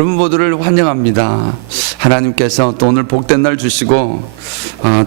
여러분 모두를 환영합니다. 하나님께서 또 오늘 복된 날 주시고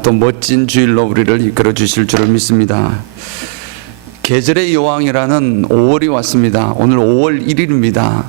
또 멋진 주일로 우리를 이끌어 주실 줄을 믿습니다. 계절의 여왕이라는 5월이 왔습니다. 오늘 5월 1일입니다.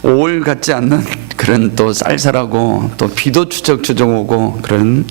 5월 같지 않는 그런 또 쌀쌀하고 또 비도 추적추적 오고 그런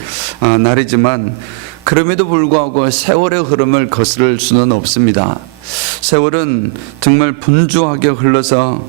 날이지만 그럼에도 불구하고 세월의 흐름을 거스를 수는 없습니다. 세월은 정말 분주하게 흘러서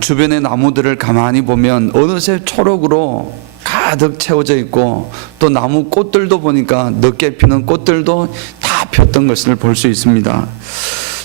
주변의 나무들을 가만히 보면 어느새 초록으로 가득 채워져 있고 또 나무 꽃들도 보니까 늦게 피는 꽃들도 다 폈던 것을 볼 수 있습니다.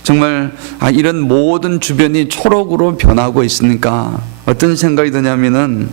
정말 이런 모든 주변이 초록으로 변하고 있으니까 어떤 생각이 드냐면은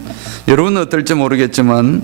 여러분은 어떨지 모르겠지만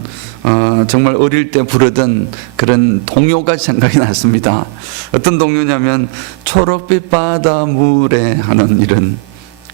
정말 어릴 때 부르던 그런 동요가 생각이 났습니다. 어떤 동요냐면 초록빛 바닷물에 하는 이런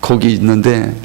곡이 있는데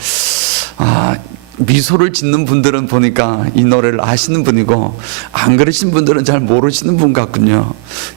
미소를 짓는 분들은 보니까 이 노래를 아시는 분이고 안 그러신 분들은 잘 모르시는 분 같군요.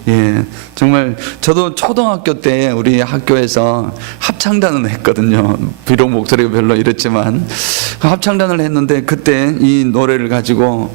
예, 정말 저도 초등학교 때 우리 학교에서 합창단을 했거든요. 비록 목소리가 별로 이랬지만 합창단을 했는데 그때 이 노래를 가지고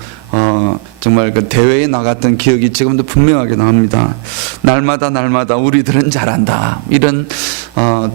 정말 그 대회에 나갔던 기억이 지금도 분명하게 납니다. 날마다 날마다 우리들은 잘한다, 이런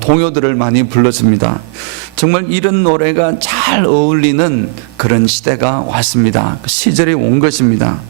동요들을 많이 불렀습니다. 정말 이런 노래가 잘 어울리는 그런 시대가 왔습니다. 그 시절이 온 것입니다.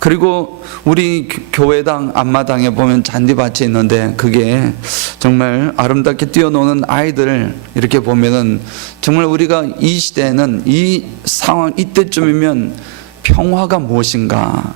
그리고 우리 교회당 앞마당에 보면 잔디밭이 있는데 그게 정말 아름답게 뛰어노는 아이들 이렇게 보면은 정말 우리가 이 시대에는 이 상황 이때쯤이면 평화가 무엇인가,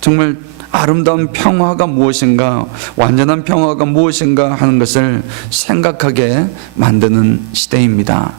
정말 아름다운 평화가 무엇인가, 완전한 평화가 무엇인가 하는 것을 생각하게 만드는 시대입니다.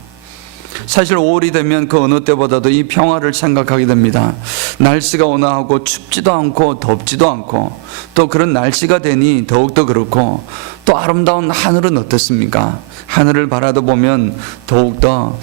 사실 5월이 되면 그 어느 때보다도 이 평화를 생각하게 됩니다. 날씨가 온화하고 춥지도 않고 덥지도 않고 또 그런 날씨가 되니 더욱더 그렇고 또 아름다운 하늘은 어떻습니까? 하늘을 바라다 보면 더욱더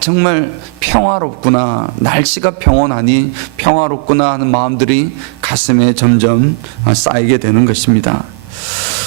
정말 평화롭구나, 날씨가 평온하니 평화롭구나 하는 마음들이 가슴에 점점 쌓이게 되는 것입니다.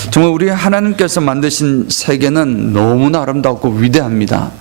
정말 우리 하나님께서 만드신 세계는 너무나 아름답고 위대합니다.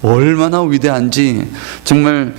얼마나 위대한지 정말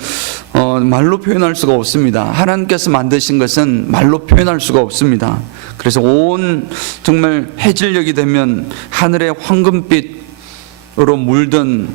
말로 표현할 수가 없습니다. 하나님께서 만드신 것은 말로 표현할 수가 없습니다. 그래서 온 정말 해질녘이 되면 하늘의 황금빛으로 물든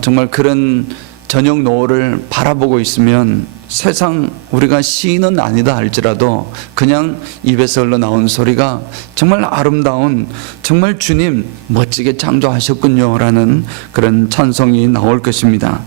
정말 그런 저녁 노을을 바라보고 있으면 세상 우리가 시인은 아니다 할지라도 그냥 입에서 흘러나온 소리가 정말 아름다운, 정말 주님 멋지게 창조하셨군요 라는 그런 찬송이 나올 것입니다.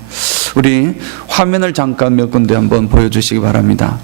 우리 화면을 잠깐 몇 군데 한번 보여주시기 바랍니다.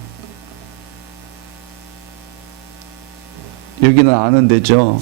여기는 아는 데죠.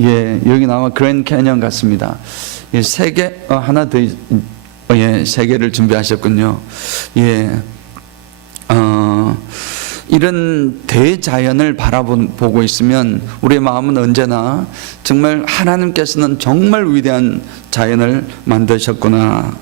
예, 여기는 아마 그랜드 캐년 같습니다. 예, 세 개, 하나 더, 예, 세 개를 준비하셨군요. 예, 이런 대자연을 바라보고 있으면 우리의 마음은 언제나 정말 하나님께서는 정말 위대한 자연을 만드셨구나,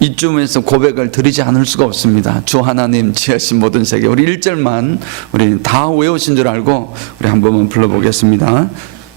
이쯤에서 고백을 드리지 않을 수가 없습니다. 주 하나님 지으신 모든 세계. 우리 1절만 우리 다 외우신 줄 알고 우리 한 번만 불러보겠습니다.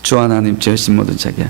주 하나님 지으신 모든 세계.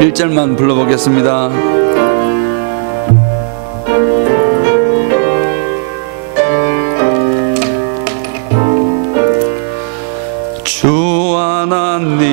1절만 불러보겠습니다. 주 하나님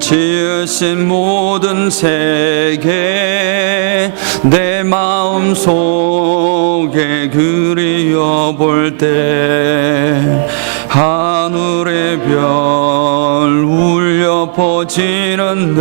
지으신 모든 세계 내 마음 속에 그리워 볼 때 하늘의 별 울려 퍼지는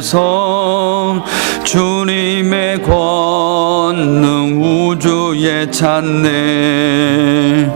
데서 주님의 권능 우주에 찾네.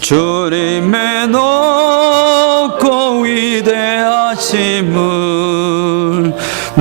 주님의 높고 위대하심을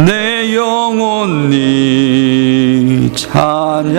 내 영혼이 찬양하네.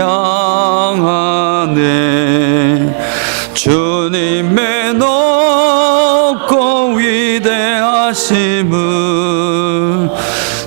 주님의 높고 위대하심을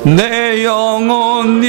내 영혼이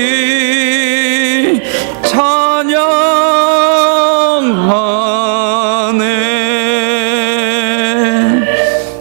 찬양하네.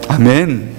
아멘.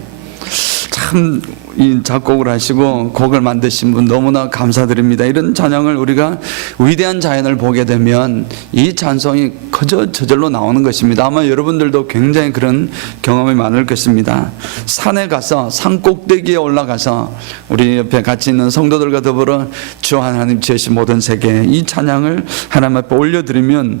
참 이 작곡을 하시고 곡을 만드신 분 너무나 감사드립니다. 이런 찬양을 우리가 위대한 자연을 보게 되면 이 찬송이 그저 저절로 나오는 것입니다. 아마 여러분들도 굉장히 그런 경험이 많을 것입니다. 산에 가서 산 꼭대기에 올라가서 우리 옆에 같이 있는 성도들과 더불어 주 하나님 지으신 모든 세계 이 찬양을 하나님 앞에 올려드리면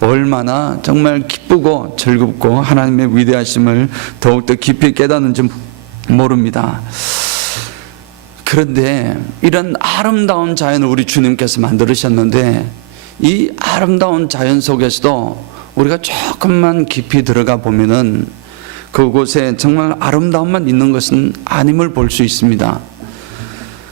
얼마나 정말 기쁘고 즐겁고 하나님의 위대하심을 더욱더 깊이 깨닫는지 모릅니다. 그런데 이런 아름다운 자연을 우리 주님께서 만들으셨는데 이 아름다운 자연 속에서도 우리가 조금만 깊이 들어가 보면은 그곳에 정말 아름다움만 있는 것은 아님을 볼 수 있습니다.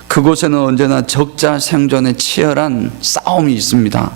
그곳에는 언제나 적자 생존의 치열한 싸움이 있습니다.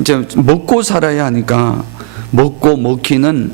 이제 먹고 살아야 하니까 먹고 먹기는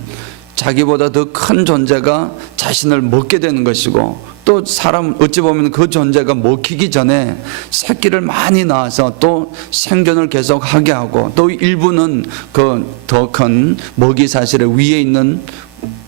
자기보다 더 큰 존재가 자신을 먹게 되는 것이고 또 사람 어찌 보면 그 존재가 먹히기 전에 새끼를 많이 낳아서 또 생존을 계속하게 하고 또 일부는 그 더 큰 먹이 사슬의 위에 있는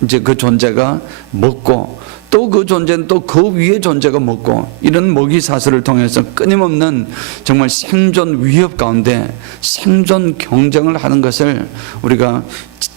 이제 그 존재가 먹고 또 그 존재는 또 그 위에 존재가 먹고 이런 먹이 사슬을 통해서 끊임없는 정말 생존 위협 가운데 생존 경쟁을 하는 것을 우리가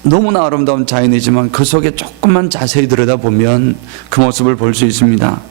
너무나 아름다운 자연이지만 그 속에 조금만 자세히 들여다보면 그 모습을 볼 수 있습니다.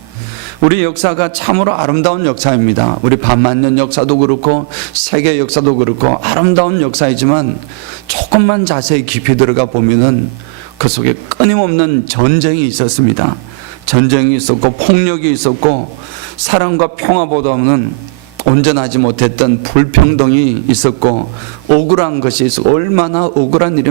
우리 역사가 참으로 아름다운 역사입니다. 우리 반만년 역사도 그렇고 세계 역사도 그렇고 아름다운 역사이지만 조금만 자세히 깊이 들어가 보면은 그 속에 끊임없는 전쟁이 있었습니다. 전쟁이 있었고 폭력이 있었고 사랑과 평화보다는 온전하지 못했던 불평등이 있었고 억울한 것이 있었고 얼마나 억울한 일이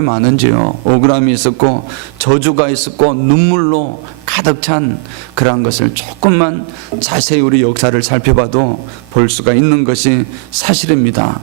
많은지요. 억울함이 있었고 저주가 있었고 눈물로 가득 찬 그러한 것을 조금만 자세히 우리 역사를 살펴봐도 볼 수가 있는 것이 사실입니다.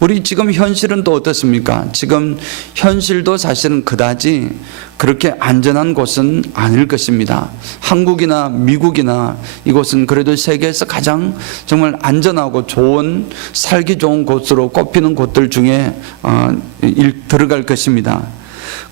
우리 지금 현실은 또 어떻습니까? 지금 현실도 사실은 그다지 그렇게 안전한 곳은 아닐 것입니다. 한국이나 미국이나 이곳은 그래도 세계에서 가장 정말 안전하고 좋은 살기 좋은 곳으로 꼽히는 곳들 중에 들어갈 것입니다.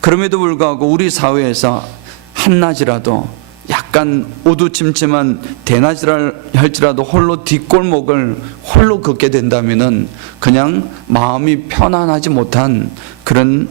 그럼에도 불구하고 우리 사회에서 한낮이라도 약간 어두침침한 대낮이라 할지라도 홀로 뒷골목을 홀로 걷게 된다면은 그냥 마음이 편안하지 못한 그런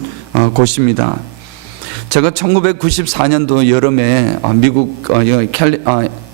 곳입니다. 제가 1994년도 여름에 미국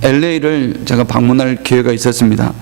LA를 제가 방문할 기회가 있었습니다.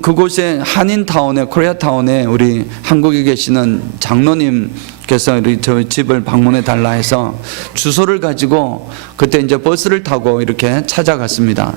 그곳에 한인타운에 코리아타운에 우리 한국에 계시는 장로님께서 우리 저 집을 방문해 달라 해서 주소를 가지고 그때 이제 버스를 타고 이렇게 찾아갔습니다.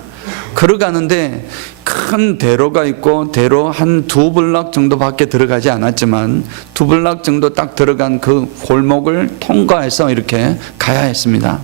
걸어가는데 큰 대로가 있고 대로 한 2블럭 정도밖에 들어가지 않았지만 2블럭 정도 딱 들어간 그 골목을 통과해서 이렇게 가야 했습니다.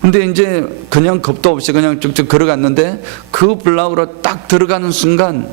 근데 이제 그냥 겁도 없이 그냥 쭉쭉 걸어갔는데 그 블락으로 딱 들어가는 순간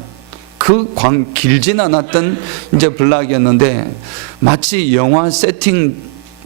그 길진 않았던 이제 블락이었는데 마치 영화 세팅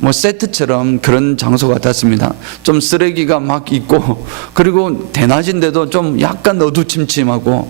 세트처럼 그런 장소 같았습니다. 좀 쓰레기가 막 있고 그리고 대낮인데도 좀 약간 어두침침하고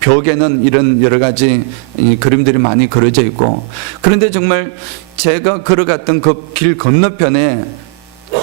벽에는 이런 여러 가지 그림들이 많이 그려져 있고 그런데 정말 제가 걸어갔던 그 길 건너편에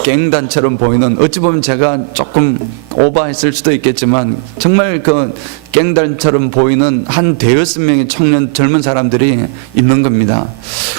갱단처럼 보이는 어찌 보면 제가 조금 오버했을 수도 있겠지만 정말 그 갱단처럼 보이는 한 대여섯 명의 청년 젊은 사람들이 있는 겁니다.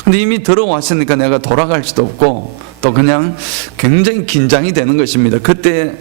근데 이미 들어왔으니까 내가 돌아갈 수도 없고 또 그냥 굉장히 긴장이 되는 것입니다. 그때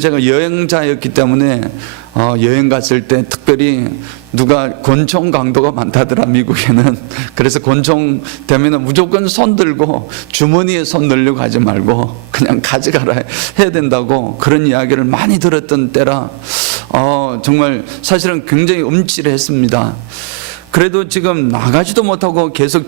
제가 여행자였기 때문에 여행 갔을 때 특별히 누가 권총 강도가 많다더라 미국에는. 그래서 권총 되면은 무조건 손 들고 주머니에 손 넣으려고 하지 말고 그냥 가져가라 해야 된다고 그런 이야기를 많이 들었던 때라 정말 사실은 굉장히 움찔했습니다. 그래도 지금 나가지도 못하고 계속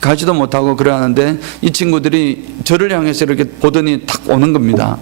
가지도 못하고 그래 하는데 이 친구들이 저를 향해서 이렇게 보더니 탁 오는 겁니다.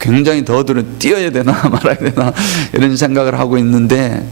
굉장히 더 뛰어야 되나 말아야 되나 이런 생각을 하고 있는데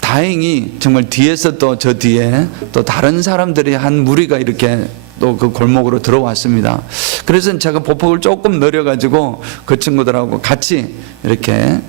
다행히 정말 뒤에서 또 저 뒤에 또 다른 사람들이 한 무리가 이렇게 또 그 골목으로 들어왔습니다. 그래서 제가 보폭을 조금 늘려가지고 그 친구들하고 같이 이렇게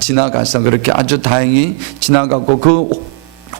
지나가서 그렇게 아주 다행히 지나가고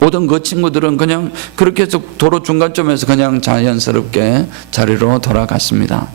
오던 그 친구들은 그냥 그렇게 해서 도로 중간쯤에서 그냥 자연스럽게 자리로 돌아갔습니다.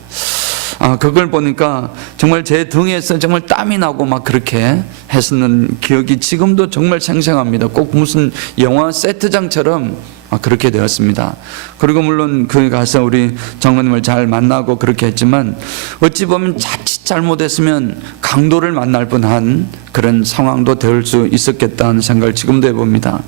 그걸 보니까 정말 제 등에서 정말 땀이 나고 막 그렇게 했었는 기억이 지금도 정말 생생합니다. 꼭 무슨 영화 세트장처럼 그렇게 되었습니다. 그리고 물론 거기 가서 우리 장로님을 잘 만나고 그렇게 했지만 어찌 보면 자칫 잘못했으면 강도를 만날 뻔한 그런 상황도 될 수 있었겠다는 생각을 지금도 해봅니다.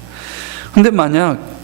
근데 만약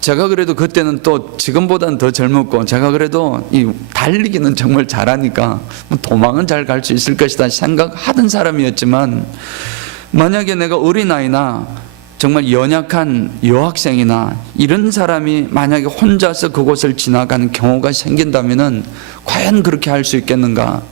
제가 그래도 그때는 또 지금보다는 더 젊었고 제가 그래도 이 달리기는 정말 잘하니까 도망은 잘 갈 수 있을 것이다 생각하던 사람이었지만 만약에 내가 어린아이나 정말 연약한 여학생이나 이런 사람이 만약에 혼자서 그곳을 지나가는 경우가 생긴다면은 과연 그렇게 할 수 있겠는가?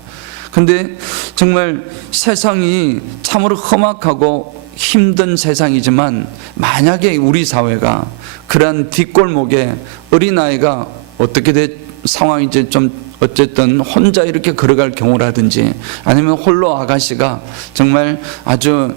근데 정말 세상이 참으로 험악하고 힘든 세상이지만 만약에 우리 사회가 그러한 뒷골목에 어린아이가 어떻게 상황인지 좀 어쨌든 혼자 이렇게 걸어갈 경우라든지 아니면 홀로 아가씨가 정말 아주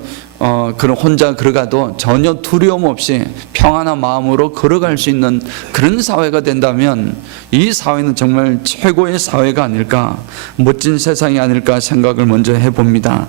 그런 혼자 걸어가도 전혀 두려움 없이 평안한 마음으로 걸어갈 수 있는 그런 사회가 된다면 이 사회는 정말 최고의 사회가 아닐까, 멋진 세상이 아닐까 생각을 먼저 해봅니다.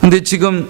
근데 지금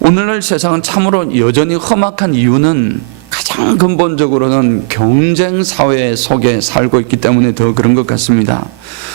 오늘날 세상은 참으로 여전히 험악한 이유는 가장 근본적으로는 경쟁 사회 속에 살고 있기 때문에 더 그런 것 같습니다.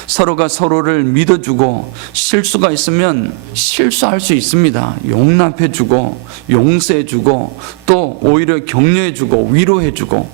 서로가 서로를 믿어주고 실수가 있으면 실수할 수 있습니다. 용납해주고 용서해주고 또 오히려 격려해주고 위로해주고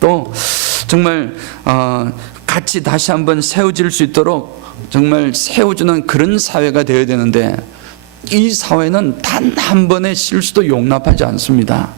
또 정말 같이 다시 한번 세워질 수 있도록 정말 세워주는 그런 사회가 되어야 되는데 이 사회는 단 한 번의 실수도 용납하지 않습니다.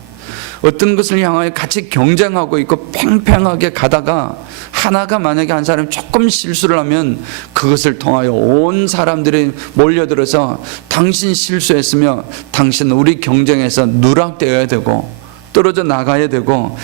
어떤 것을 향하여 같이 경쟁하고 있고 팽팽하게 가다가 하나가 만약에 한 사람이 조금 실수를 하면 그것을 통하여 온 사람들이 몰려들어서 당신 실수했으며 당신은 우리 경쟁에서 누락되어야 되고 떨어져 나가야 되고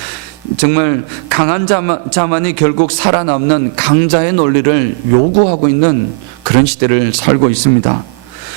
정말 강한 자만이 결국 살아남는 강자의 논리를 요구하고 있는 그런 시대를 살고 있습니다.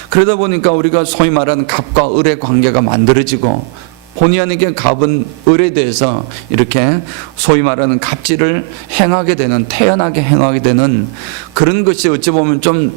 그러다 보니까 우리가 소위 말하는 갑과 을의 관계가 만들어지고 본의 아니게 갑은 을에 대해서 이렇게 소위 말하는 갑질을 행하게 되는, 태연하게 행하게 되는 그런 것이 어찌 보면 좀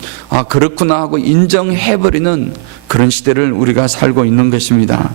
그렇구나 하고 인정해버리는 그런 시대를 우리가 살고 있는 것입니다.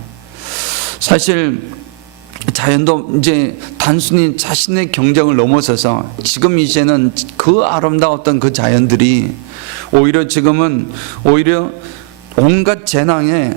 사실 자연도 이제 단순히 자신의 경쟁을 넘어서서 지금 이제는 그 아름다웠던 그 자연들이 오히려 지금은 오히려 온갖 재난에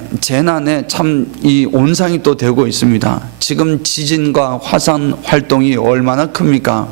참 이 온상이 또 되고 있습니다. 지금 지진과 화산 활동이 얼마나 큽니까?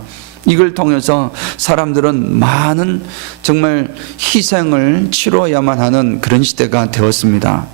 이걸 통해서 사람들은 많은 정말 희생을 치러야만 하는 그런 시대가 되었습니다.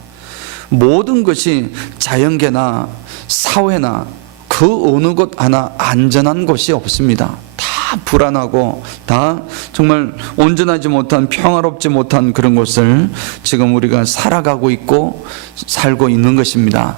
모든 것이 자연계나 사회나 그 어느 곳 하나 안전한 곳이 없습니다. 다 불안하고 다 정말 온전하지 못한, 평화롭지 못한 그런 곳을 지금 우리가 살아가고 있고 살고 있는 것입니다.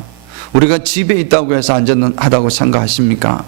우리가 집에 있다고 해서 안전하다고 생각하십니까?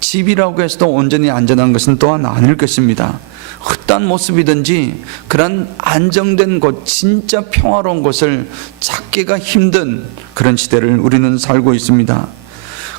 집이라고 해서도 온전히 안전한 것은 또한 아닐 것입니다. 어떠한 모습이든지 그런 안정된 곳, 진짜 평화로운 곳을 찾기가 힘든 그런 시대를 우리는 살고 있습니다.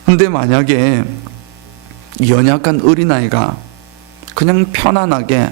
그런데 만약에 연약한 어린아이가 그냥 편안하게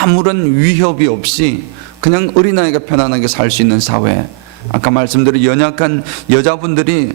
아무런 위협이 없이 그냥 어린아이가 편안하게 살 수 있는 사회, 아까 말씀드린 연약한 여자분들이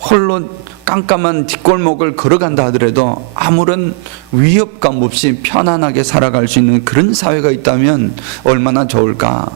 홀로 깜깜한 뒷골목을 걸어간다 하더라도 아무런 위협감 없이 편안하게 살아갈 수 있는 그런 사회가 있다면 얼마나 좋을까.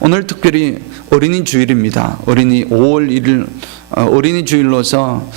오늘 특별히 어린이 주일입니다. 어린이 5월 1일 어린이 주일로서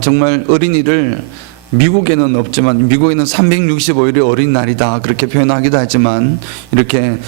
정말 어린이를 미국에는 없지만 미국에는 365일이 어린이날이다 그렇게 표현하기도 하지만 이렇게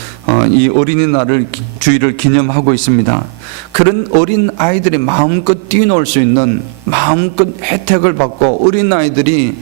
이 어린이날을 주일을 기념하고 있습니다. 그런 어린 아이들이 마음껏 뛰놀 수 있는, 마음껏 혜택을 받고 어린 아이들이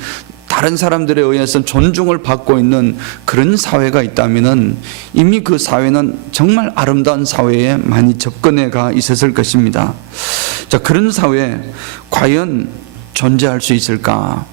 다른 사람들에 의해서 존중을 받고 있는 그런 사회가 있다면은 이미 그 사회는 정말 아름다운 사회에 많이 접근해 가 있었을 것입니다. 자, 그런 사회 과연 존재할 수 있을까?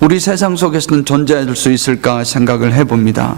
우리 세상 속에서는 존재할 수 있을까 생각을 해봅니다.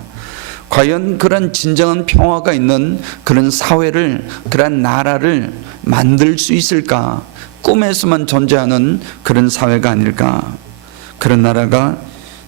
과연 그런 진정한 평화가 있는 그런 사회를, 그런 나라를 만들 수 있을까? 꿈에서만 존재하는 그런 사회가 아닐까? 그런 나라가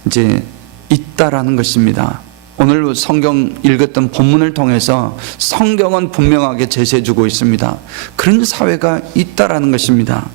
이제 있다라는 것입니다. 오늘 성경 읽었던 본문을 통해서 성경은 분명하게 제시해주고 있습니다. 그런 사회가 있다라는 것입니다.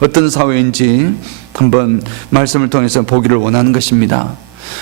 어떤 사회인지 한번 말씀을 통해서 보기를 원하는 것입니다.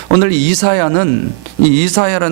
오늘 이사야라는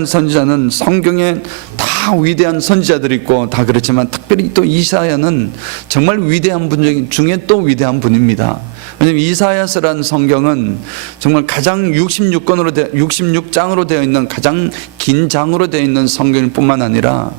선지자는 성경에 다 위대한 선지자들이 있고 다 그렇지만 특별히 또 이사야는 정말 위대한 분 중에 또 위대한 분입니다. 왜냐하면 이사야서라는 성경은 정말 가장 66장으로 되어 있는 가장 긴 장으로 되어 있는 성경일 뿐만 아니라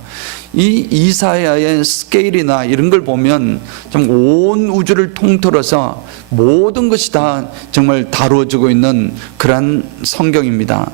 이 이사야의 스케일이나 이런 걸 보면 좀 온 우주를 통틀어서 모든 것이 다 정말 다루어지고 있는 그러한 성경입니다.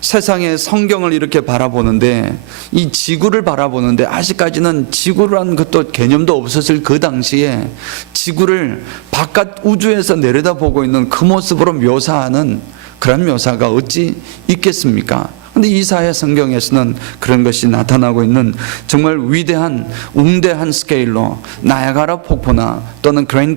세상의 성경을 이렇게 바라보는데, 이 지구를 바라보는데 아직까지는 지구라는 것도 개념도 없었을 그 당시에 지구를 바깥 우주에서 내려다보고 있는 그 모습으로 묘사하는 그런 묘사가 어찌 있겠습니까? 그런데 이사야 성경에서는 그런 것이 나타나고 있는 정말 위대한 웅대한 스케일로 나야가라 폭포나 또는 그랜드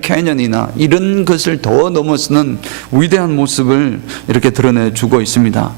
캐년이나 이런 것을 더 넘어서는 위대한 모습을 이렇게 드러내주고 있습니다.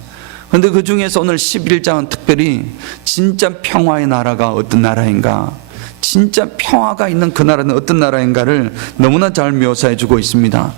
그런데 그 중에서 오늘 11장은 특별히 진짜 평화의 나라가 어떤 나라인가, 진짜 평화가 있는 그 나라는 어떤 나라인가를 너무나 잘 묘사해 주고 있습니다.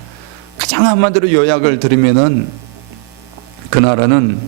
가장 한마디로 요약을 드리면은 그 나라는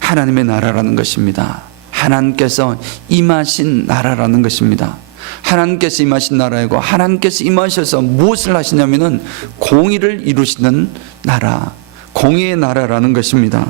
하나님의 나라라는 것입니다. 하나님께서 임하신 나라라는 것입니다. 하나님께서 임하신 나라이고, 하나님께서 임하셔서 무엇을 하시냐면은 공의를 이루시는 나라, 공의의 나라라는 것입니다.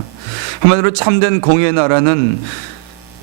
한마디로 참된 공의의 나라는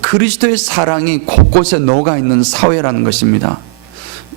그리스도의 사랑이 곳곳에 녹아 있는 사회라는 것입니다.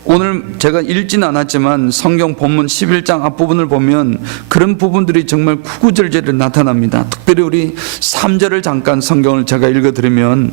오늘 제가 읽지는 않았지만 성경 본문 11장 앞부분을 보면 그런 부분들이 정말 구구절절히 나타납니다. 특별히 우리 3절을 잠깐 성경을 제가 읽어드리면,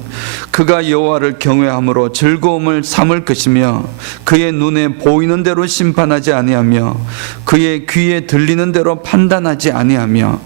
그가 여호와를 경외함으로 즐거움을 삼을 것이며 그의 눈에 보이는 대로 심판하지 아니하며 그의 귀에 들리는 대로 판단하지 아니하며,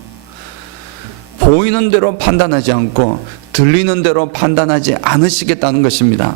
보이는 대로 판단하지 않고 들리는 대로 판단하지 않으시겠다는 것입니다.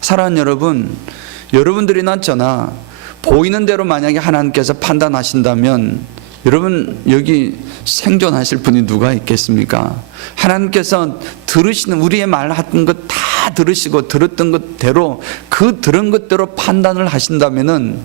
사랑하는 여러분, 여러분들이나 저나 보이는 대로 만약에 하나님께서 판단하신다면 여러분 여기 생존하실 분이 누가 있겠습니까? 하나님께서 들으시는 우리의 말했던 것 다 들으시고 들었던 것대로 그 들은 것대로 판단을 하신다면은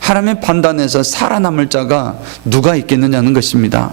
하나님의 판단에서 살아남을 자가 누가 있겠느냐는 것입니다.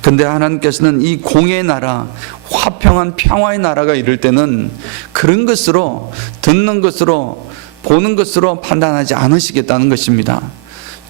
근데 하나님께서는 이 공의의 나라, 화평한 평화의 나라가 이를 때는 그런 것으로, 듣는 것으로, 보는 것으로 판단하지 않으시겠다는 것입니다.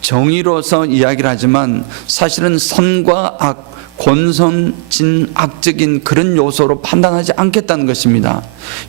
정의로서 이야기를 하지만 사실은 선과 악, 권선진 악적인 그런 요소로 판단하지 않겠다는 것입니다.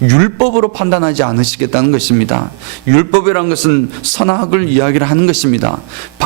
율법으로 판단하지 않으시겠다는 것입니다. 율법이라는 것은 선악을 이야기를 하는 것입니다.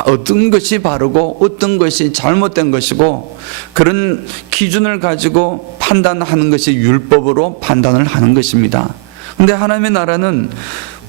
어떤 것이 바르고 어떤 것이 잘못된 것이고 그런 기준을 가지고 판단하는 것이 율법으로 판단을 하는 것입니다. 그런데 하나님의 나라는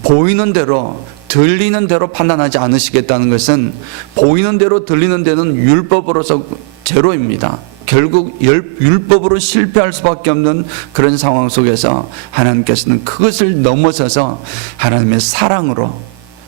보이는 대로 들리는 대로 판단하지 않으시겠다는 것은, 보이는 대로 들리는 데는 율법으로서 제로입니다. 결국 율법으로 실패할 수밖에 없는 그런 상황 속에서 하나님께서는 그것을 넘어서서 하나님의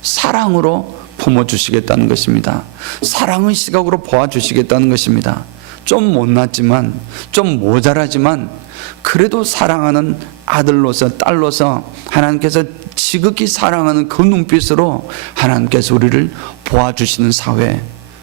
사랑으로 품어주시겠다는 것입니다. 사랑의 시각으로 보아주시겠다는 것입니다. 좀 못났지만, 좀 모자라지만 그래도 사랑하는 아들로서 딸로서 하나님께서 지극히 사랑하는 그 눈빛으로 하나님께서 우리를 보아주시는 사회,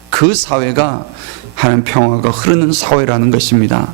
그 사회가 하나님 평화가 흐르는 사회라는 것입니다.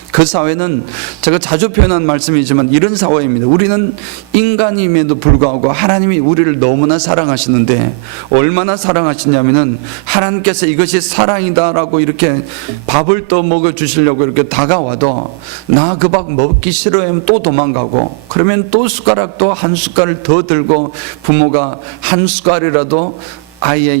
그 사회는 제가 자주 표현한 말씀이지만 이런 사회입니다. 우리는 인간임에도 불구하고 하나님이 우리를 너무나 사랑하시는데, 얼마나 사랑하시냐면은 하나님께서 이것이 사랑이다라고 이렇게 밥을 또 먹어주시려고 이렇게 다가와도 나 그 밥 먹기 싫어하면 또 도망가고, 그러면 또 숟가락도 한 숟갈을 더 들고 부모가 한 숟갈이라도 아이의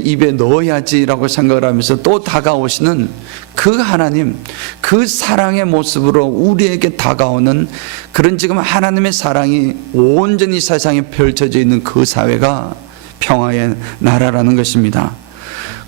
입에 넣어야지라고 생각을 하면서 또 다가오시는 그 하나님, 그 사랑의 모습으로 우리에게 다가오는 그런 지금 하나님의 사랑이 온전히 세상에 펼쳐져 있는 그 사회가 평화의 나라라는 것입니다.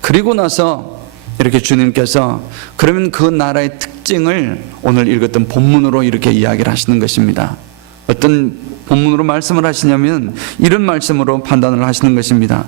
그리고 나서 이렇게 주님께서 그러면 그 나라의 특징을 오늘 읽었던 본문으로 이렇게 이야기를 하시는 것입니다. 어떤 본문으로 말씀을 하시냐면 이런 말씀으로 판단을 하시는 것입니다.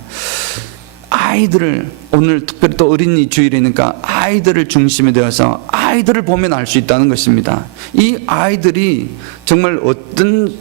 아이들을, 오늘 특별히 또 어린이 주일이니까 아이들을 중심에 되어서 아이들을 보면 알 수 있다는 것입니다. 이 아이들이 정말 어떤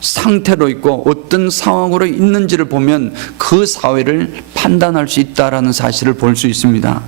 상태로 있고 어떤 상황으로 있는지를 보면 그 사회를 판단할 수 있다라는 사실을 볼 수 있습니다.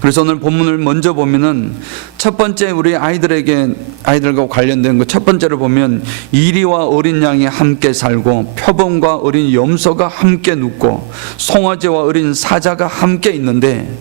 그래서 오늘 본문을 먼저 보면은 첫 번째 우리 아이들과 관련된 거 첫 번째로 보면 이리와 어린 양이 함께 살고 표범과 어린 염소가 함께 눕고 송아지와 어린 사자가 함께 있는데,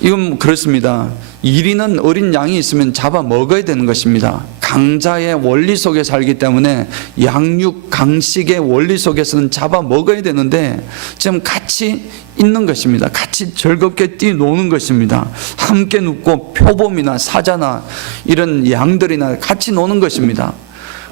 이건 그렇습니다. 이리는 어린 양이 있으면 잡아 먹어야 되는 것입니다. 강자의 원리 속에 살기 때문에 양육 강식의 원리 속에서는 잡아 먹어야 되는데 지금 같이 있는 것입니다. 같이 즐겁게 뛰노는 것입니다. 함께 눕고 표범이나 사자나 이런 양들이나 같이 노는 것입니다.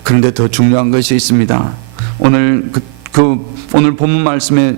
그런데 더 중요한 것이 있습니다. 오늘 오늘 본문 말씀에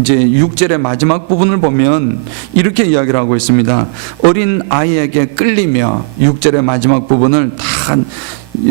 이제 6절의 마지막 부분을 보면 이렇게 이야기를 하고 있습니다. 어린 아이에게 끌리며, 6절의 마지막 부분을 다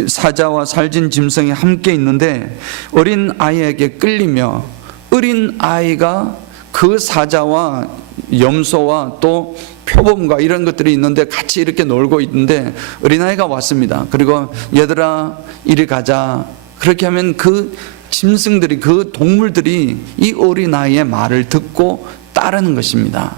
사자와 살진 짐승이 함께 있는데 어린 아이에게 끌리며, 어린 아이가 그 사자와 염소와 또 표범과 이런 것들이 있는데 같이 이렇게 놀고 있는데 어린아이가 왔습니다. 그리고 얘들아 이리 가자. 그렇게 하면 그 짐승들이, 그 동물들이 이 어린아이의 말을 듣고 따르는 것입니다.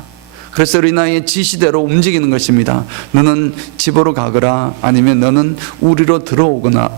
그래서 어린아이의 지시대로 움직이는 것입니다. 너는 집으로 가거라, 아니면 너는 우리로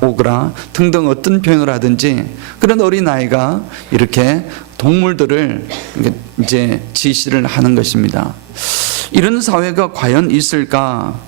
오거라 등등 어떤 표현을 하든지 그런 어린아이가 이렇게 동물들을 이제 지시를 하는 것입니다. 이런 사회가 과연 있을까?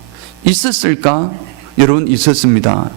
있었을까? 여러분, 있었습니다.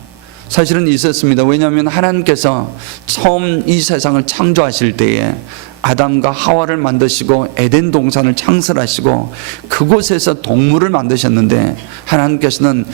사실은 있었습니다. 왜냐하면 하나님께서 처음 이 세상을 창조하실 때에 아담과 하와를 만드시고 에덴 동산을 창설하시고 그곳에서 동물을 만드셨는데 하나님께서는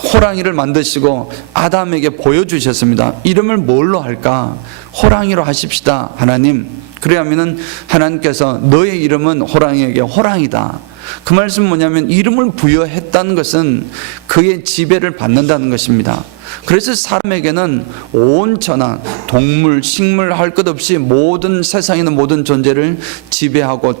호랑이를 만드시고 아담에게 보여주셨습니다. 이름을 뭘로 할까? 호랑이로 하십시다, 하나님. 그래야면은 하나님께서 너의 이름은 호랑이에게 호랑이다. 그 말씀은 뭐냐면 이름을 부여했다는 것은 그의 지배를 받는다는 것입니다. 그래서 사람에게는 온 천하, 동물, 식물 할 것 없이 모든 세상에 있는 모든 존재를 지배하고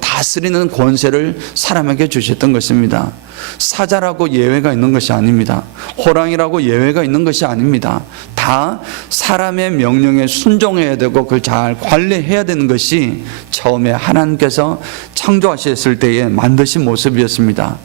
다스리는 권세를 사람에게 주셨던 것입니다. 사자라고 예외가 있는 것이 아닙니다. 호랑이라고 예외가 있는 것이 아닙니다. 다 사람의 명령에 순종해야 되고 그걸 잘 관리해야 되는 것이 처음에 하나님께서 창조하셨을 때에 만드신 모습이었습니다.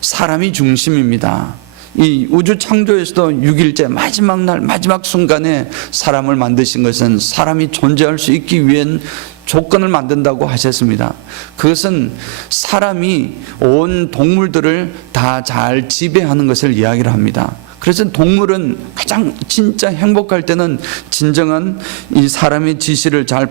사람이 중심입니다. 이 우주 창조에서도 6일째 마지막 날 마지막 순간에 사람을 만드신 것은 사람이 존재할 수 있기 위한 조건을 만든다고 하셨습니다. 그것은 사람이 온 동물들을 다 잘 지배하는 것을 이야기를 합니다. 그래서 동물은 가장 진짜 행복할 때는 진정한 이 사람의 지시를 잘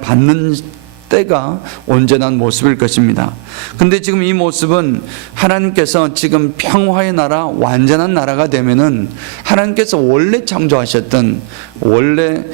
받는 때가 온전한 모습일 것입니다. 근데 지금 이 모습은 하나님께서 지금 평화의 나라, 완전한 나라가 되면은 하나님께서 원래 창조하셨던 원래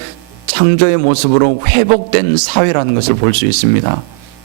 창조의 모습으로 회복된 사회라는 것을 볼 수 있습니다.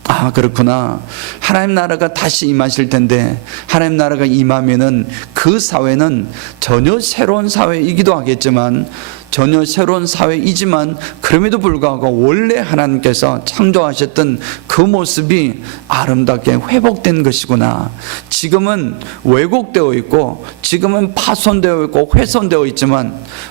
아, 그렇구나. 하나님 나라가 다시 임하실 텐데 하나님 나라가 임하면은 그 사회는 전혀 새로운 사회이기도 하겠지만 전혀 새로운 사회이지만 그럼에도 불구하고 원래 하나님께서 창조하셨던 그 모습이 아름답게 회복된 것이구나. 지금은 왜곡되어 있고 지금은 파손되어 있고 훼손되어 있지만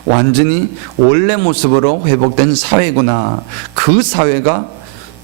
완전히 원래 모습으로 회복된 사회구나. 그 사회가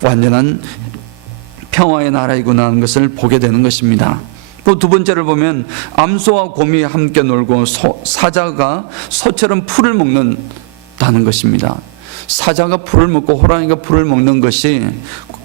완전한 평화의 나라이구나 하는 것을 보게 되는 것입니다. 또 두 번째를 보면 암소와 곰이 함께 놀고 사자가 소처럼 풀을 먹는다는 것입니다. 사자가 풀을 먹고 호랑이가 풀을 먹는 것이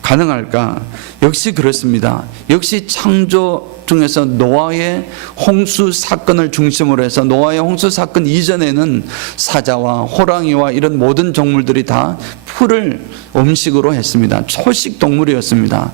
가능할까? 역시 그렇습니다. 역시 창조 중에서 노아의 홍수 사건을 중심으로 해서 노아의 홍수 사건 이전에는 사자와 호랑이와 이런 모든 동물들이 다 풀을 음식으로 했습니다. 초식 동물이었습니다.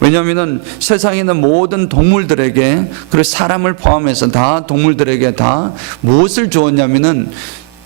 왜냐하면 세상에 있는 모든 동물들에게, 그리고 사람을 포함해서 다 동물들에게 다 무엇을 주었냐면은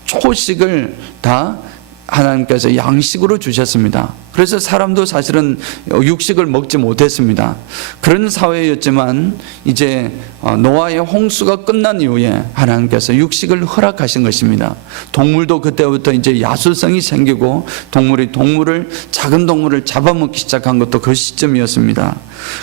초식을 다 하나님께서 양식으로 주셨습니다. 그래서 사람도 사실은 육식을 먹지 못했습니다. 그런 사회였지만 이제 노아의 홍수가 끝난 이후에 하나님께서 육식을 허락하신 것입니다. 동물도 그때부터 이제 야수성이 생기고 동물을 작은 동물을 잡아먹기 시작한 것도 그 시점이었습니다.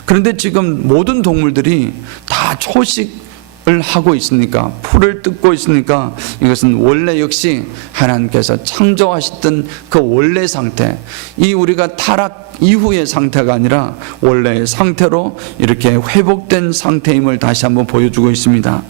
그런데 지금 모든 동물들이 다 초식을 하고 있으니까, 풀을 뜯고 있으니까 이것은 원래 역시 하나님께서 창조하셨던 그 원래 상태, 이 우리가 타락 이후의 상태가 아니라 원래의 상태로 이렇게 회복된 상태임을 다시 한번 보여주고 있습니다.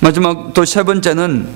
마지막 또 세 번째는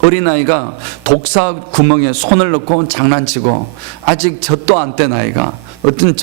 어린아이가 독사 구멍에 손을 넣고 장난치고, 아직 젖도 안 뗀 아이가, 어떤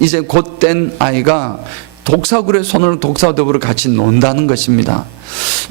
이제 곧 뗀 아이가 독사굴에 손을 독사더불어 같이 논다는 것입니다.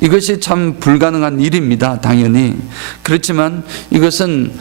이것이 참 불가능한 일입니다. 당연히. 그렇지만 이것은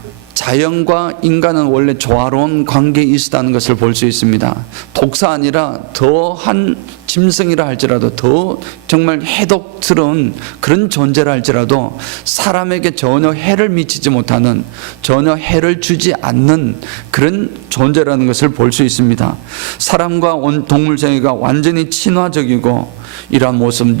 자연과 인간은 원래 조화로운 관계에 있었다는 것을 볼 수 있습니다. 독사 아니라 더한 짐승이라 할지라도, 더 정말 해독스러운 그런 존재라 할지라도 사람에게 전혀 해를 미치지 못하는, 전혀 해를 주지 않는 그런 존재라는 것을 볼 수 있습니다. 사람과 동물 사이가 완전히 친화적이고, 이러한 모습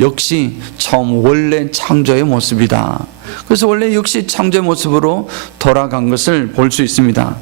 역시 처음 원래 창조의 모습이다. 그래서 원래 역시 창조의 모습으로 돌아간 것을 볼 수 있습니다.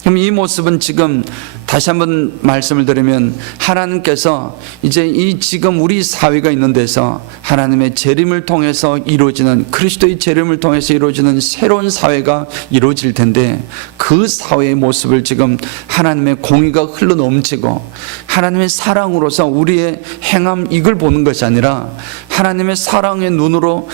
그럼 이 모습은 지금 다시 한번 말씀을 드리면, 하나님께서 이제 이 지금 우리 사회가 있는 데서 하나님의 재림을 통해서 이루어지는, 그리스도의 재림을 통해서 이루어지는 새로운 사회가 이루어질 텐데, 그 사회의 모습을 지금 하나님의 공의가 흘러 넘치고 하나님의 사랑으로서 우리의 행함, 이걸 보는 것이 아니라 하나님의 사랑의 눈으로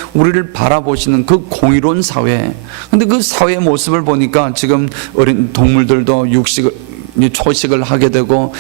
우리를 바라보시는 그 공의로운 사회. 근데 그 사회의 모습을 보니까 지금 어린 동물들도 초식을 하게 되고,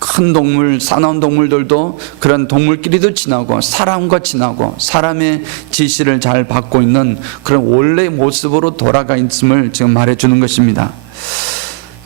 큰 동물, 사나운 동물들도 그런 동물끼리도 지나고, 사람과 지나고, 사람의 지시를 잘 받고 있는 그런 원래의 모습으로 돌아가 있음을 지금 말해주는 것입니다.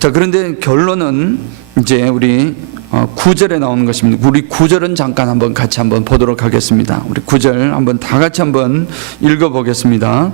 자, 그런데 결론은 이제 우리 9절에 나오는 것입니다. 우리 9절은 잠깐 한번 같이 한번 보도록 하겠습니다. 우리 9절 한번 다 같이 한번 읽어보겠습니다.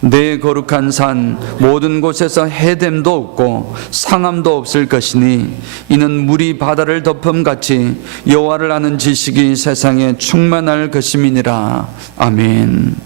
내 거룩한 산 모든 곳에서 해됨도 없고 상함도 없을 것이니, 이는 물이 바다를 덮음같이 여호와를 아는 지식이 세상에 충만할 것임이니라. 아멘.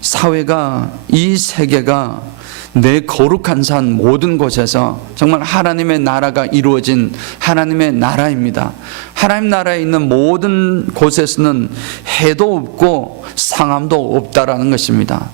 사회가, 이 세계가 내 거룩한 산 모든 곳에서 정말 하나님의 나라가 이루어진 하나님의 나라입니다. 하나님 나라에 있는 모든 곳에서는 해도 없고 상함도 없다라는 것입니다.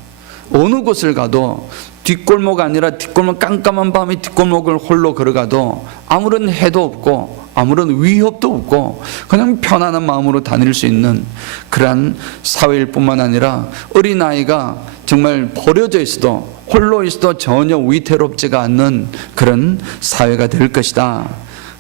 어느 곳을 가도 뒷골목 아니라 뒷골목, 깜깜한 밤에 뒷골목을 홀로 걸어가도 아무런 해도 없고 아무런 위협도 없고 그냥 편안한 마음으로 다닐 수 있는 그러한 사회일 뿐만 아니라, 어린아이가 정말 버려져 있어도, 홀로 있어도 전혀 위태롭지가 않는 그런 사회가 될 것이다.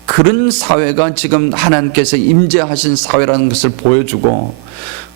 그런 사회가 지금 하나님께서 임재하신 사회라는 것을 보여주고,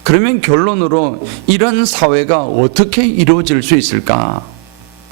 그러면 결론으로 이런 사회가 어떻게 이루어질 수 있을까?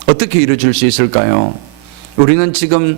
어떻게 이루어질 수 있을까요? 우리는 지금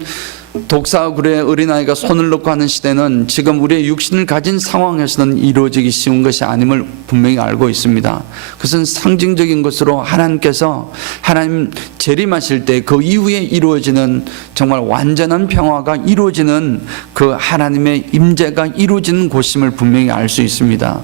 독사굴에 어린아이가 손을 넣고 하는 시대는 지금 우리의 육신을 가진 상황에서는 이루어지기 쉬운 것이 아님을 분명히 알고 있습니다. 그것은 상징적인 것으로 하나님께서 하나님 재림하실 때 그 이후에 이루어지는 정말 완전한 평화가 이루어지는 그 하나님의 임재가 이루어지는 곳임을 분명히 알 수 있습니다.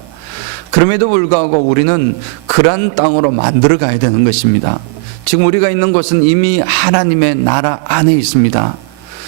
그럼에도 불구하고 우리는 그러한 땅으로 만들어 가야 되는 것입니다. 지금 우리가 있는 곳은 이미 하나님의 나라 안에 있습니다.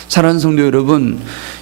사랑하는 성도 여러분,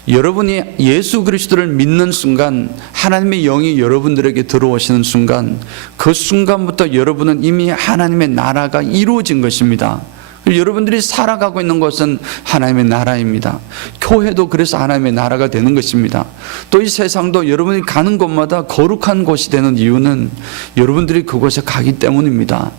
여러분이 예수 그리스도를 믿는 순간, 하나님의 영이 여러분들에게 들어오시는 순간, 그 순간부터 여러분은 이미 하나님의 나라가 이루어진 것입니다. 여러분들이 살아가고 있는 곳은 하나님의 나라입니다. 교회도 그래서 하나님의 나라가 되는 것입니다. 또 이 세상도 여러분이 가는 곳마다 거룩한 곳이 되는 이유는 여러분들이 그곳에 가기 때문입니다.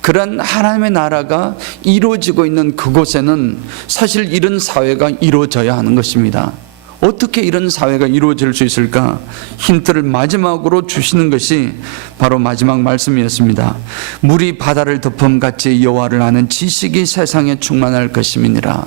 그런 하나님의 나라가 이루어지고 있는 그곳에는 사실 이런 사회가 이루어져야 하는 것입니다. 어떻게 이런 사회가 이루어질 수 있을까? 힌트를 마지막으로 주시는 것이 바로 마지막 말씀이었습니다. 물이 바다를 덮음같이 여호와를 아는 지식이 세상에 충만할 것임이니라.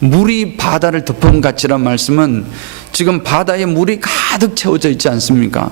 물이 바다를 덮은 같이란 말씀은 지금 바다에 물이 가득 채워져 있지 않습니까?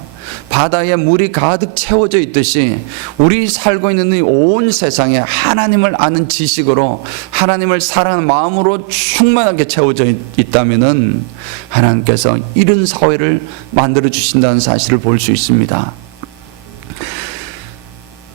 바다에 물이 가득 채워져 있듯이 우리 살고 있는 이 온 세상에 하나님을 아는 지식으로, 하나님을 사랑하는 마음으로 충만하게 채워져 있다면은 하나님께서 이런 사회를 만들어 주신다는 사실을 볼 수 있습니다.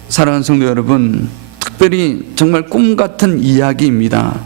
사랑하는 성도 여러분, 특별히 정말 꿈 같은 이야기입니다.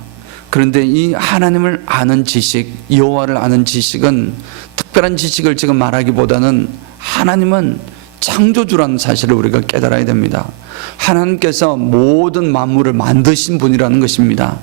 그런데 이 하나님을 아는 지식, 여호와를 아는 지식은 특별한 지식을 지금 말하기보다는 하나님은 창조주라는 사실을 우리가 깨달아야 됩니다. 하나님께서 모든 만물을 만드신 분이라는 것입니다.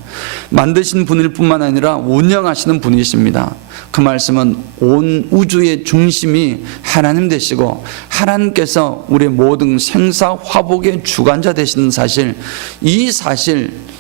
만드신 분일 뿐만 아니라 운영하시는 분이십니다. 그 말씀은 온 우주의 중심이 하나님 되시고 하나님께서 우리의 모든 생사 화복의 주관자 되시는 사실,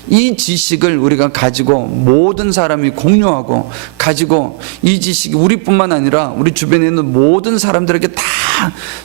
이 지식을 우리가 가지고 모든 사람이 공유하고 가지고 이 지식이 우리뿐만 아니라 우리 주변에 있는 모든 사람들에게 다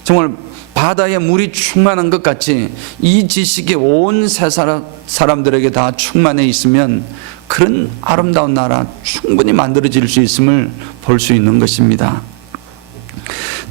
정말 바다에 물이 충만한 것 같이 이 지식이 온 세상 사람들에게 다 충만해 있으면 그런 아름다운 나라 충분히 만들어질 수 있음을 볼 수 있는 것입니다.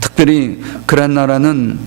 특별히 그런 나라는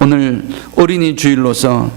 오늘 어린이 주일로서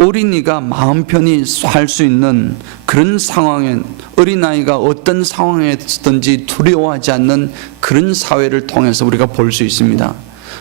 어린이가 마음 편히 살 수 있는 그런 상황에, 어린아이가 어떤 상황에든지 두려워하지 않는 그런 사회를 통해서 우리가 볼 수 있습니다.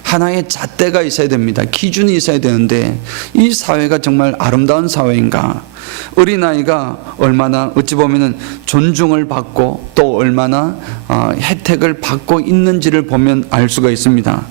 하나의 잣대가 있어야 됩니다. 기준이 있어야 되는데 이 사회가 정말 아름다운 사회인가? 어린아이가 얼마나 어찌 보면 존중을 받고 또 얼마나 혜택을 받고 있는지를 보면 알 수가 있습니다.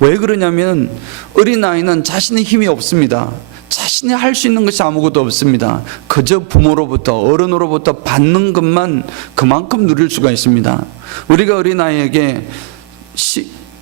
왜 그러냐면 어린아이는 자신의 힘이 없습니다. 자신이 할 수 있는 것이 아무것도 없습니다. 그저 부모로부터, 어른으로부터 받는 것만 그만큼 누릴 수가 있습니다. 우리가 어린아이에게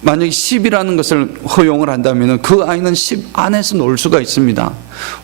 만약에 10이라는 것을 허용을 한다면 그 아이는 10 안에서 놀 수가 있습니다.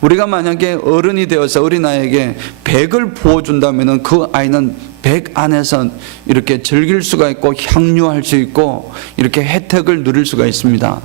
우리가 만약에 어른이 되어서 어린아이에게 100을 부어준다면 그 아이는 100 안에서 이렇게 즐길 수가 있고 향유할 수 있고 이렇게 혜택을 누릴 수가 있습니다.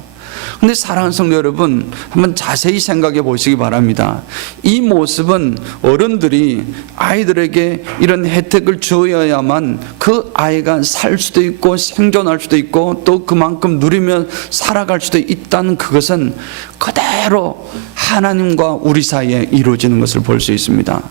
그런데 사랑하는 성도 여러분, 한번 자세히 생각해 보시기 바랍니다. 이 모습은 어른들이 아이들에게 이런 혜택을 주어야만 그 아이가 살 수도 있고 생존할 수도 있고 또 그만큼 누리며 살아갈 수도 있다는 그것은 그대로 하나님과 우리 사이에 이루어지는 것을 볼 수 있습니다.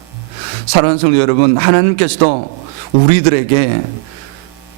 사랑하는 성도 여러분, 하나님께서도 우리들에게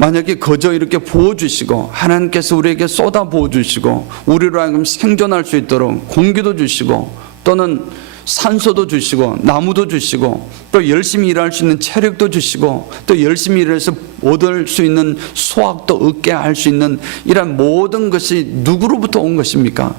만약에 거저 이렇게 부어주시고 하나님께서 우리에게 쏟아 부어주시고 우리로 하여금 생존할 수 있도록 공기도 주시고 또는 산소도 주시고 나무도 주시고 또 열심히 일할 수 있는 체력도 주시고 또 열심히 일해서 얻을 수 있는 수확도 얻게 할 수 있는 이런 모든 것이 누구로부터 온 것입니까?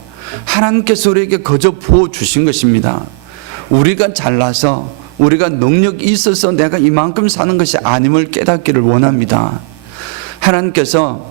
하나님께서 우리에게 거저 부어주신 것입니다. 우리가 잘나서 우리가 능력이 있어서 내가 이만큼 사는 것이 아님을 깨닫기를 원합니다. 하나님께서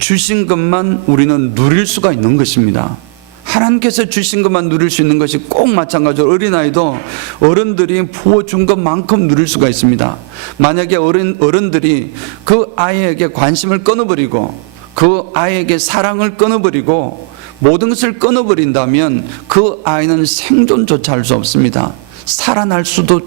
주신 것만 우리는 누릴 수가 있는 것입니다. 하나님께서 주신 것만 누릴 수 있는 것이 꼭 마찬가지로 어린아이도 어른들이 부어준 것만큼 누릴 수가 있습니다. 만약에 어른들이 그 아이에게 관심을 끊어버리고 그 아이에게 사랑을 끊어버리고 모든 것을 끊어버린다면 그 아이는 생존조차 할 수 없습니다. 살아날 수도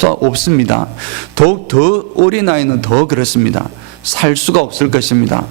없습니다. 더욱 더 어린아이는 더 그렇습니다. 살 수가 없을 것입니다.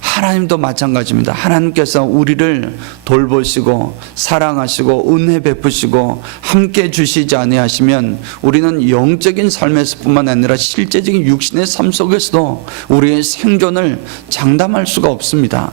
하나님도 마찬가지입니다. 하나님께서 우리를 돌보시고 사랑하시고 은혜 베푸시고 함께 주시지 아니하시면 우리는 영적인 삶에서 뿐만 아니라 실제적인 육신의 삶 속에서도 우리의 생존을 장담할 수가 없습니다.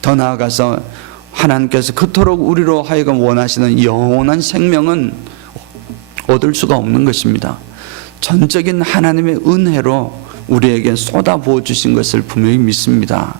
더 나아가서 하나님께서 그토록 우리로 하여금 원하시는 영원한 생명은 얻을 수가 없는 것입니다. 전적인 하나님의 은혜로 우리에게 쏟아부어 주신 것을 분명히 믿습니다.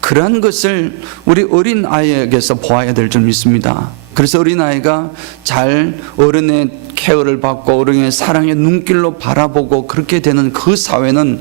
그러한 것을 우리 어린아이에게서 보아야 될 줄 믿습니다. 그래서 어린아이가 잘 어른의 케어를 받고 어른의 사랑의 눈길로 바라보고 그렇게 되는 그 사회는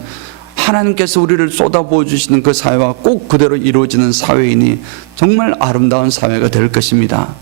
하나님께서 우리를 쏟아부어 주시는 그 사회와 꼭 그대로 이루어지는 사회이니 정말 아름다운 사회가 될 것입니다.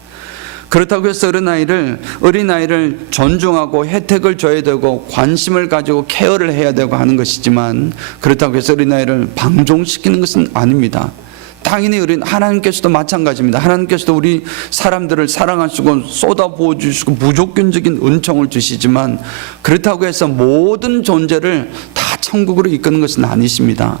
그렇다고 해서 어린아이를 존중하고 혜택을 줘야 되고 관심을 가지고 케어를 해야 되고 하는 것이지만 그렇다고 해서 어린아이를 방종시키는 것은 아닙니다. 당연히 하나님께서도 마찬가지입니다. 하나님께서도 우리 사람들을 사랑하시고 쏟아부어 주시고 무조건적인 은총을 주시지만 그렇다고 해서 모든 존재를 다 천국으로 이끄는 것은 아니십니다.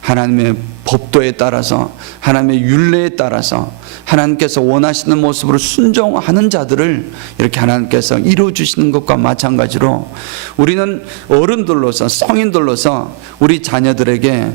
하나님의 법도에 따라서, 하나님의 율례에 따라서 하나님께서 원하시는 모습으로 순종하는 자들을 이렇게 하나님께서 이루어주시는 것과 마찬가지로 우리는 어른들로서, 성인들로서 우리 자녀들에게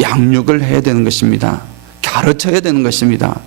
양육을 해야 되는 것입니다. 가르쳐야 되는 것입니다.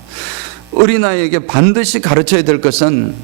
어린아이에게 반드시 가르쳐야 될 것은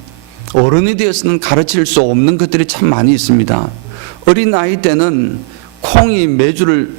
어른이 되어서는 가르칠 수 없는 것들이 참 많이 있습니다. 어린아이 때는 콩이 메주를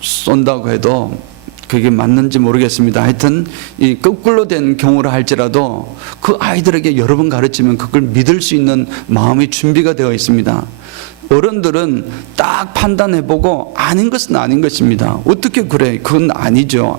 쏜다고 해도 그게 맞는지 모르겠습니다. 하여튼 이 거꾸로 된 경우를 할지라도 그 아이들에게 여러 번 가르치면 그걸 믿을 수 있는 마음이 준비가 되어 있습니다. 어른들은 딱 판단해보고 아닌 것은 아닌 것입니다. 어떻게 그래? 그건 아니죠.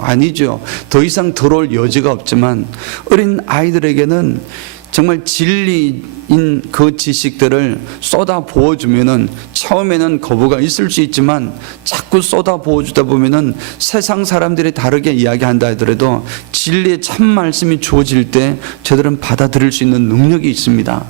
더 이상 들어올 여지가 없지만 어린 아이들에게는 정말 진리인 그 지식들을 쏟아 부어주면은 처음에는 거부가 있을 수 있지만 자꾸 쏟아 부어주다 보면은 세상 사람들이 다르게 이야기한다 하더라도 진리의 참 말씀이 주어질 때 저들은 받아들일 수 있는 능력이 있습니다.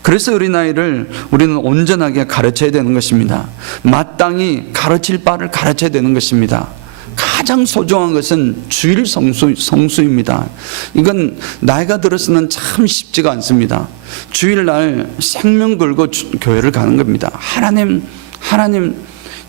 그래서 어린아이를 우리는 온전하게 가르쳐야 되는 것입니다. 마땅히 가르칠 바를 가르쳐야 되는 것입니다. 가장 소중한 것은 주일 성수입니다. 이건 나이가 들어서는 참 쉽지가 않습니다. 주일날 생명 걸고 교회를 가는 겁니다. 하나님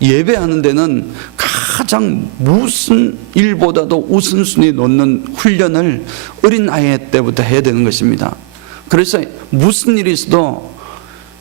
예배하는 데는 가장 무슨 일보다도 우선순위 놓는 훈련을 어린아이 때부터 해야 되는 것입니다. 그래서 무슨 일이 있어도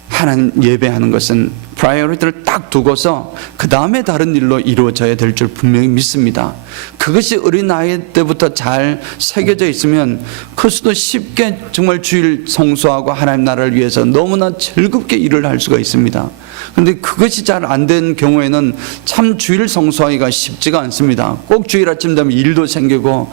하나님 예배하는 것은 프라이어리티를 딱 두고서 그 다음에 다른 일로 이루어져야 될 줄 분명히 믿습니다. 그것이 어린아이 때부터 잘 새겨져 있으면 클수도 쉽게 정말 주일 성수하고 하나님 나라를 위해서 너무나 즐겁게 일을 할 수가 있습니다. 그런데 그것이 잘 안 된 경우에는 참 주일 성수하기가 쉽지가 않습니다. 꼭 주일 아침 되면 일도 생기고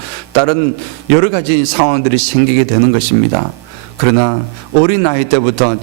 다른 여러 가지 상황들이 생기게 되는 것입니다. 그러나 어린아이 때부터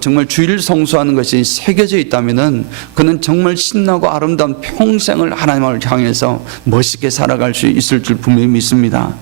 정말 주일 성수하는 것이 새겨져 있다면은 그는 정말 신나고 아름다운 평생을 하나님을 향해서 멋있게 살아갈 수 있을 줄 분명히 믿습니다.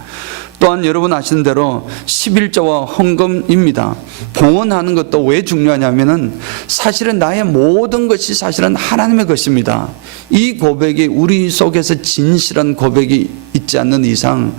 또한 여러분 아시는 대로 11조와 헌금입니다. 봉헌하는 것도 왜 중요하냐면은 사실은 나의 모든 것이 사실은 하나님의 것입니다. 이 고백이 우리 속에서 진실한 고백이 있지 않는 이상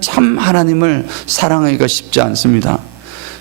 참 하나님을 사랑하기가 쉽지 않습니다.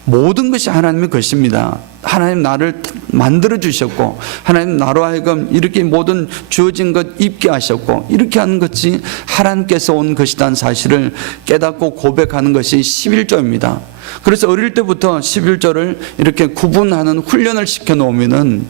모든 것이 하나님의 것입니다. 하나님 나를 만들어 주셨고 하나님 나로 하여금 이렇게 모든 주어진 것 입게 하셨고 이렇게 하는 것이 하나님께서 온 것이라는 사실을 깨닫고 고백하는 것이 11조입니다. 그래서 어릴 때부터 11조를 이렇게 구분하는 훈련을 시켜놓으면은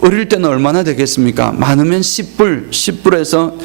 어릴 때는 얼마나 되겠습니까? 많으면 10불에서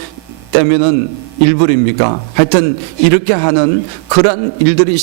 떼면은 1불입니까? 하여튼 이렇게 하는 그러한 일들이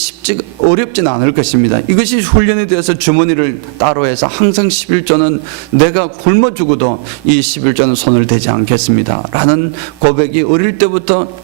어렵진 않을 것입니다. 이것이 훈련이 되어서 주머니를 따로 해서 항상 11조는 내가 굶어 죽어도 이 11조는 손을 대지 않겠습니다 라는 고백이 어릴 때부터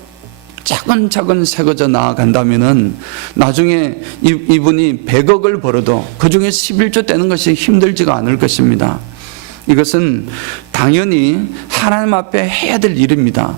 차근차근 새겨져 나아간다면은 나중에 이분이 100억을 벌어도 그 중에 11조 떼는 것이 힘들지가 않을 것입니다. 이것은 당연히 하나님 앞에 해야 될 일입니다.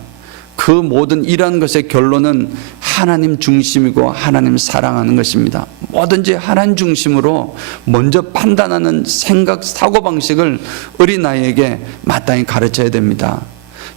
그 모든 일하는 것의 결론은 하나님 중심이고 하나님 사랑하는 것입니다. 뭐든지 하나님 중심으로 먼저 판단하는 생각, 사고방식을 어린아이에게 마땅히 가르쳐야 됩니다.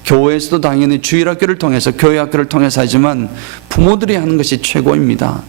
교회에서도 당연히 주일학교를 통해서 교회학교를 통해서 하지만 부모들이 하는 것이 최고입니다.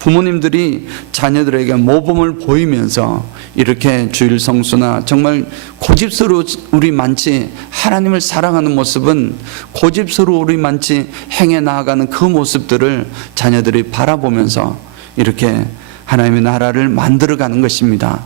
부모님들이 자녀들에게 모범을 보이면서 이렇게 주일 성수나 정말 고집스러우리 많지 하나님을 사랑하는 모습은 고집스러우리 많지 행해 나아가는 그 모습들을 자녀들이 바라보면서 이렇게 하나님의 나라를 만들어가는 것입니다.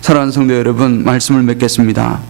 사랑하는 성도 여러분, 말씀을 맺겠습니다.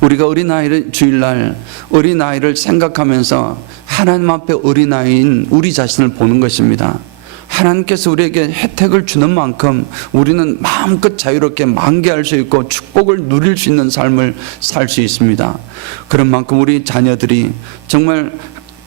우리가 어린아이를 주일날 어린아이를 생각하면서 하나님 앞에 어린아이인 우리 자신을 보는 것입니다. 하나님께서 우리에게 혜택을 주는 만큼 우리는 마음껏 자유롭게 만개할 수 있고 축복을 누릴 수 있는 삶을 살 수 있습니다. 그런 만큼 우리 자녀들이 정말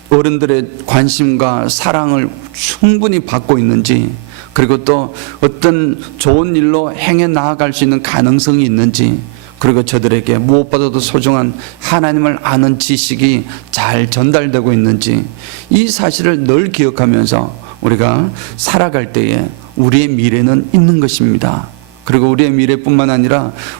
어른들의 관심과 사랑을 충분히 받고 있는지, 그리고 또 어떤 좋은 일로 행해 나아갈 수 있는 가능성이 있는지, 그리고 저들에게 무엇보다도 소중한 하나님을 아는 지식이 잘 전달되고 있는지, 이 사실을 늘 기억하면서 우리가 살아갈 때에 우리의 미래는 있는 것입니다. 그리고 우리의 미래뿐만 아니라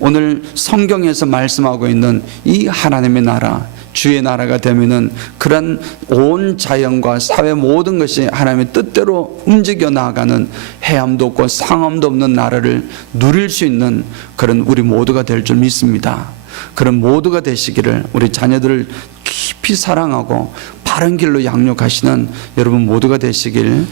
오늘 성경에서 말씀하고 있는 이 하나님의 나라, 주의 나라가 되면은 그런 온 자연과 사회 모든 것이 하나님의 뜻대로 움직여 나아가는 해함도 없고 상함도 없는 나라를 누릴 수 있는 그런 우리 모두가 될 줄 믿습니다. 그런 모두가 되시기를, 우리 자녀들을 깊이 사랑하고 바른 길로 양육하시는 여러분 모두가 되시길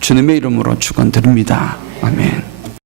주님의 이름으로 축원드립니다. 아멘.